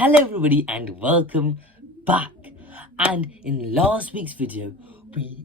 Hello everybody and welcome back. And in last week's video we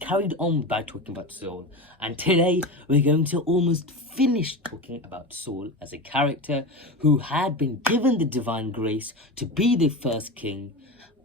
carried on by talking about Saul, and today we're going to almost finish talking about Saul as a character who had been given the divine grace to be the first king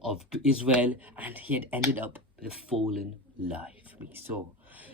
of Israel, and he had ended up with a fallen life.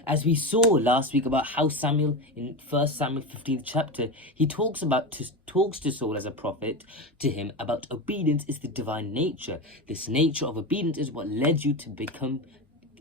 As we saw last week about how Samuel in 1 Samuel 15th chapter, he talks to Saul as a prophet to him about obedience is the divine nature. This nature of obedience is what led you to become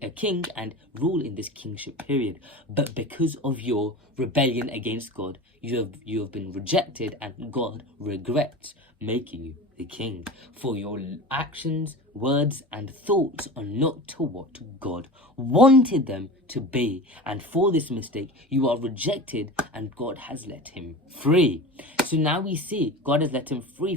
a king and rule in this kingship period. But because of your rebellion against God, you have been rejected, and God regrets making you the king. For your actions, words and thoughts are not to what God wanted them to be, and for this mistake you are rejected, and God has let him free. So now we see God has let him free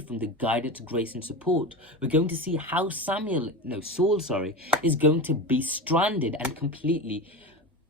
from the guidance, grace and support. We're going to see how Saul is going to be stranded and completely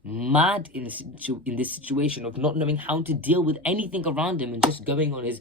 mad in this situation of not knowing how to deal with anything around him and just going on his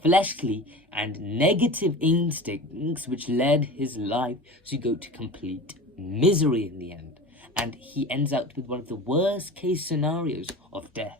fleshly and negative instincts, which led his life to go to complete misery in the end. And he ends up with one of the worst case scenarios of death.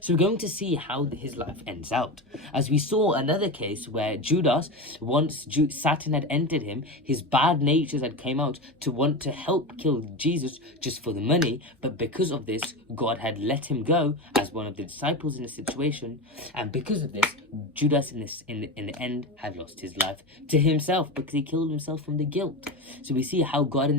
So we're going to see how his life ends out. As we saw another case where Judas, once Satan had entered him, his bad natures had come out to want to help kill Jesus just for the money. But because of this, God had let him go as one of the disciples in the situation. And because of this, Judas in the end had lost his life to himself because he killed himself from the guilt. So we see how God in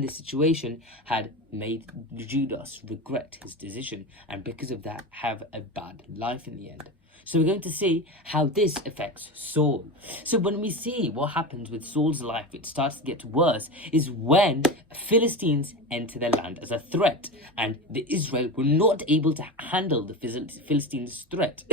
this situation had made Judas regret his decision, and because of that have a bad life in the end. So we're going to see how this affects Saul. So when we see what happens with Saul's life, it starts to get worse, is when Philistines enter their land as a threat, and the Israel were not able to handle the Philistines' threat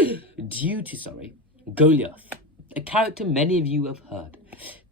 due to Goliath, a character many of you have heard,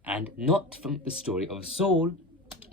and not from the story of Saul,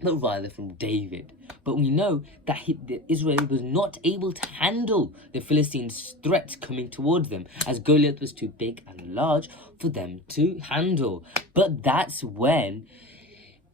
but rather from David. But we know that Israel was not able to handle the Philistines' threats coming towards them, as Goliath was too big and large for them to handle. But that's when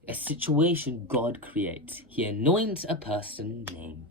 a situation God creates. He anoints a person named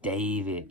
David.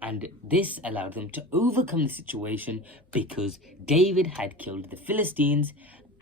And this allowed them to overcome the situation because David had killed the Philistines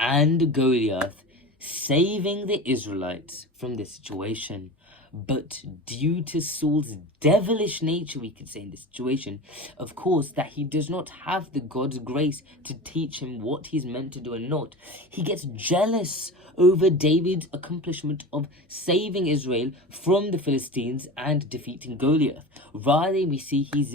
and Goliath, saving the Israelites from this situation. But due to Saul's devilish nature, we could say in this situation, of course, that he does not have the God's grace to teach him what he's meant to do and not, he gets jealous over David's accomplishment of saving Israel from the Philistines and defeating Goliath. Rather, we see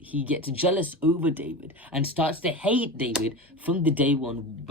he gets jealous over David and starts to hate David from the day one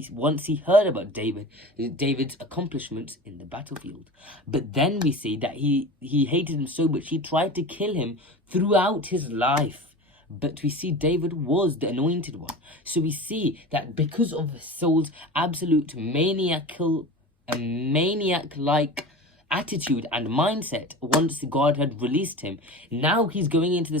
once he heard about David's accomplishments in the battlefield. But then we see that he hated him so much he tried to kill him throughout his life. But we see David was the anointed one. So we see that because of Saul's absolute maniac-like attitude and mindset, once God had released him, now he's going into the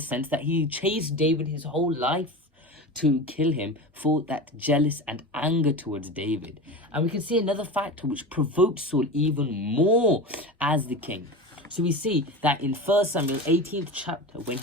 sense that he chased David his whole life to kill him for that jealous and anger towards David. And we can see another factor which provoked Saul even more as the king. So we see that in 1 Samuel 18th chapter, when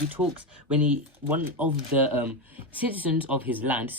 one of the citizens of his land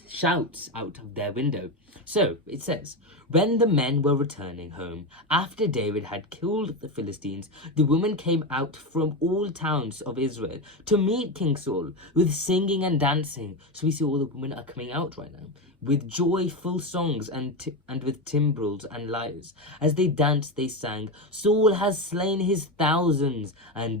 shouts out of their window. So it says, when the men were returning home after David had killed the Philistines, the women came out from all towns of Israel to meet King Saul with singing and dancing. So we see all the women are coming out right now with joyful songs and with timbrels and lyres. As they danced, they sang, Saul has slain his thousands and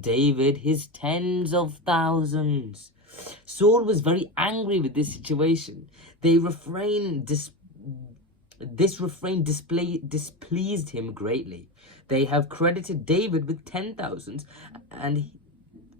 David his tens of thousands. Saul was very angry with this situation. This refrain displeased him greatly. They have credited David with 10,000s and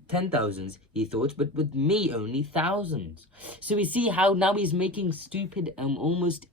10,000s, he thought, but with me only thousands. So we see how now he's making stupid, almost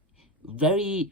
very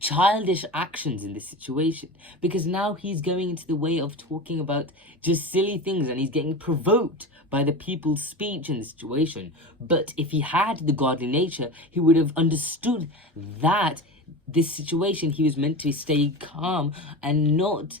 childish actions in this situation, because now he's going into the way of talking about just silly things and he's getting provoked by the people's speech in the situation. But if he had the godly nature, he would have understood that this situation he was meant to stay calm and not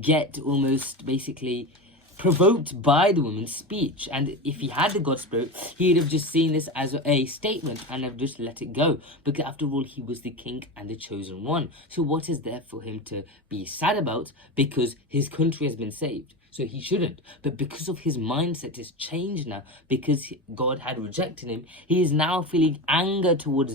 get almost basically provoked by the woman's speech. And if he had the God spirit, he'd have just seen this as a statement and have just let it go, because after all, he was the king and the chosen one. So what is there for him to be sad about? Because his country has been saved, so he shouldn't. But because of his mindset is changed now, because God had rejected him, he is now feeling anger towards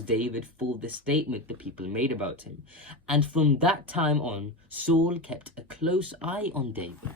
David for the statement the people made about him. And from that time on, Saul kept a close eye on David.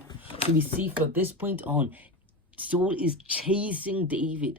So we see from this point on, Saul is chasing David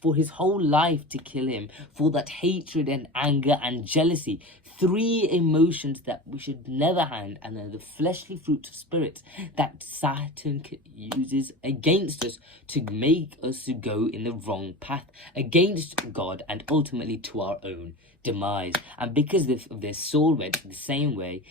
for his whole life to kill him, for that hatred and anger and jealousy. 3 emotions that we should never hand, and they're the fleshly fruits of spirit that Satan uses against us to make us go in the wrong path, against God and ultimately to our own demise. And because of this, Saul went the same way.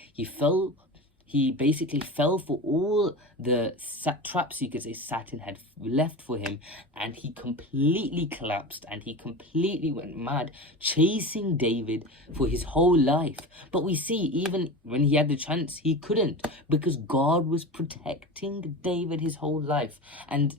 He basically fell for all the traps, you could say, Satan had left for him, and he completely collapsed and he completely went mad, chasing David for his whole life. But we see even when he had the chance, he couldn't, because God was protecting David his whole life. And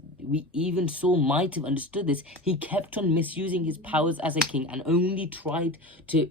Saul might have understood this. He kept on misusing his powers as a king and only tried to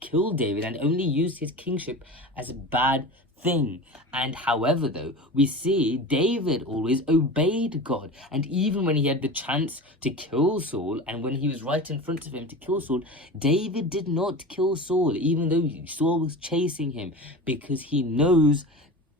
kill David and only used his kingship as a bad thing. And however, though, we see David always obeyed God, and even when he had the chance to kill Saul, and when he was right in front of him to kill Saul, David did not kill Saul, even though Saul was chasing him, because he knows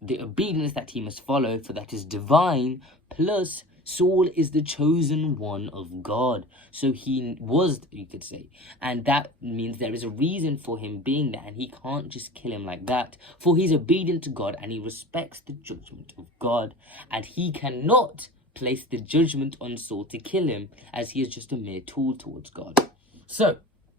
the obedience that he must follow, for that is divine, plus Saul is the chosen one of God. So he was, you could say. And that means there is a reason for him being there. And he can't just kill him like that. For he's obedient to God and he respects the judgment of God. And he cannot place the judgment on Saul to kill him, as he is just a mere tool towards God. So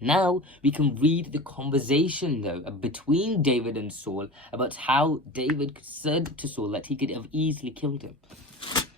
now we can read the conversation, though, between David and Saul about how David said to Saul that he could have easily killed him.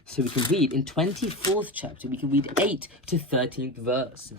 So we can read in 24th chapter, we can read 8 to 13th verse.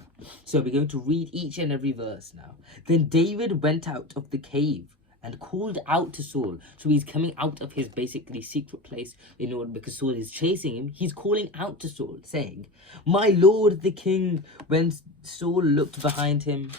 So we're going to read each and every verse now. Then David went out of the cave and called out to Saul. So he's coming out of his basically secret place in order, because Saul is chasing him. He's calling out to Saul, saying, "My lord the king." When Saul looked behind him,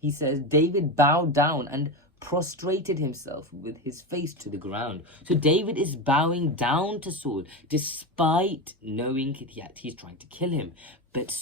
he says, David bowed down and prostrated himself with his face to the ground. So David is bowing down to Saul despite knowing that he's trying to kill him. But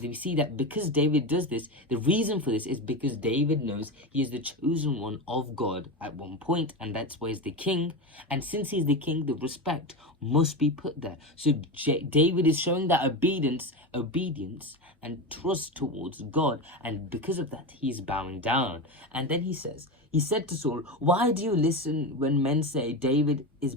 we see that because David does this, the reason for this is because David knows he is the chosen one of God at one point, and that's why he's the king. And since he's the king, the respect must be put there. So David is showing that obedience and trust towards God, and because of that, he's bowing down. And then he said to Saul, "Why do you listen when men say David is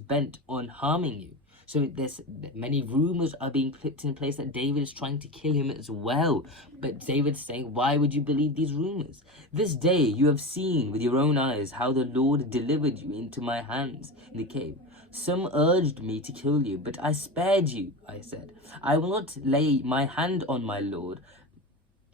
bent on harming you?" So there's many rumors are being put in place that David is trying to kill him as well. But David's saying, why would you believe these rumors? This day you have seen with your own eyes how the Lord delivered you into my hands in the cave. Some urged me to kill you, but I spared you, I said. I will not lay my hand on my Lord,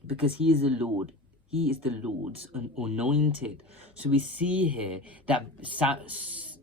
because he is the Lord. He is the Lord's anointed. So we see here that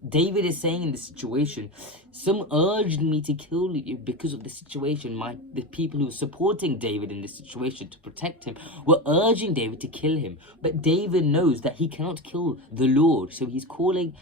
David is saying in this situation, some urged me to kill you because of the situation. The people who were supporting David in this situation to protect him were urging David to kill him. But David knows that he cannot kill the Lord. So he's calling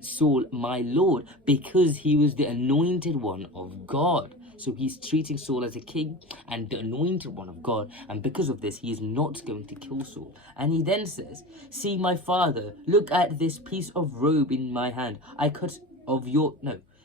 Saul my Lord because he was the anointed one of God. So he's treating Saul as a king and the anointed one of God. And because of this, he is not going to kill Saul. And he then says, "See, my father, look at this piece of robe in my hand.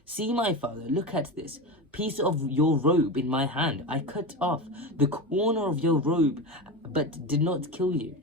See, my father, look at this piece of your robe in my hand. I cut off the corner of your robe, but did not kill you.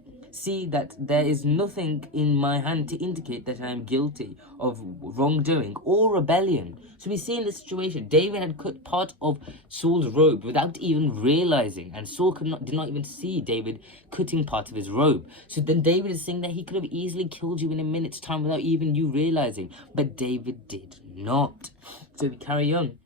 see that there is nothing in my hand to indicate that I am guilty of wrongdoing or rebellion. So we see in this situation, David had cut part of Saul's robe without even realizing, and Saul did not even see David cutting part of his robe. So then David is saying that he could have easily killed you in a minute's time without even you realizing, but David did not. So we carry on.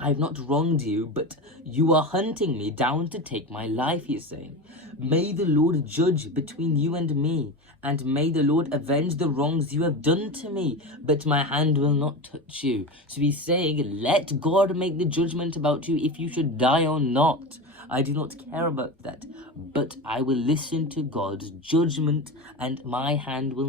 I have not wronged you, but you are hunting me down to take my life, he is saying. May the Lord judge between you and me, and may the Lord avenge the wrongs you have done to me, but my hand will not touch you. So he's saying, let God make the judgment about you if you should die or not. I do not care about that, but I will listen to God's judgment, and my hand will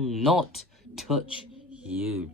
not touch you.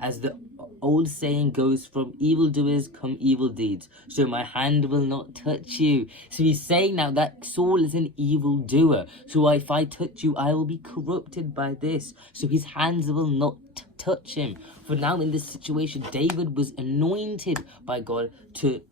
As the old saying goes, from evildoers come evil deeds, so my hand will not touch you. So he's saying now that Saul is an evildoer, so if I touch you, I will be corrupted by this. So his hands will not touch him. For now in this situation, David was anointed by God to,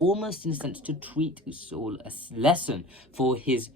almost in a sense, to treat Saul a lesson for his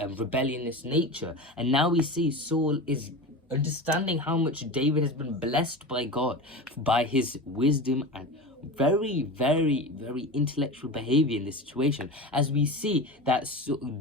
rebellious nature. And now we see Saul is understanding how much David has been blessed by God by his wisdom and very, very, very intellectual behavior in this situation, as we see that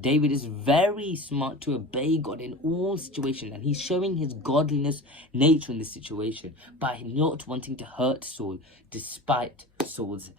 David is very smart to obey God in all situations, and he's showing his godliness nature in this situation by not wanting to hurt Saul despite Saul's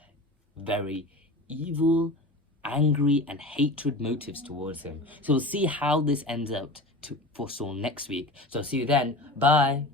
very evil, angry and hatred motives towards him. So we'll see how this ends out for Saul next week. So I'll see you then. Bye.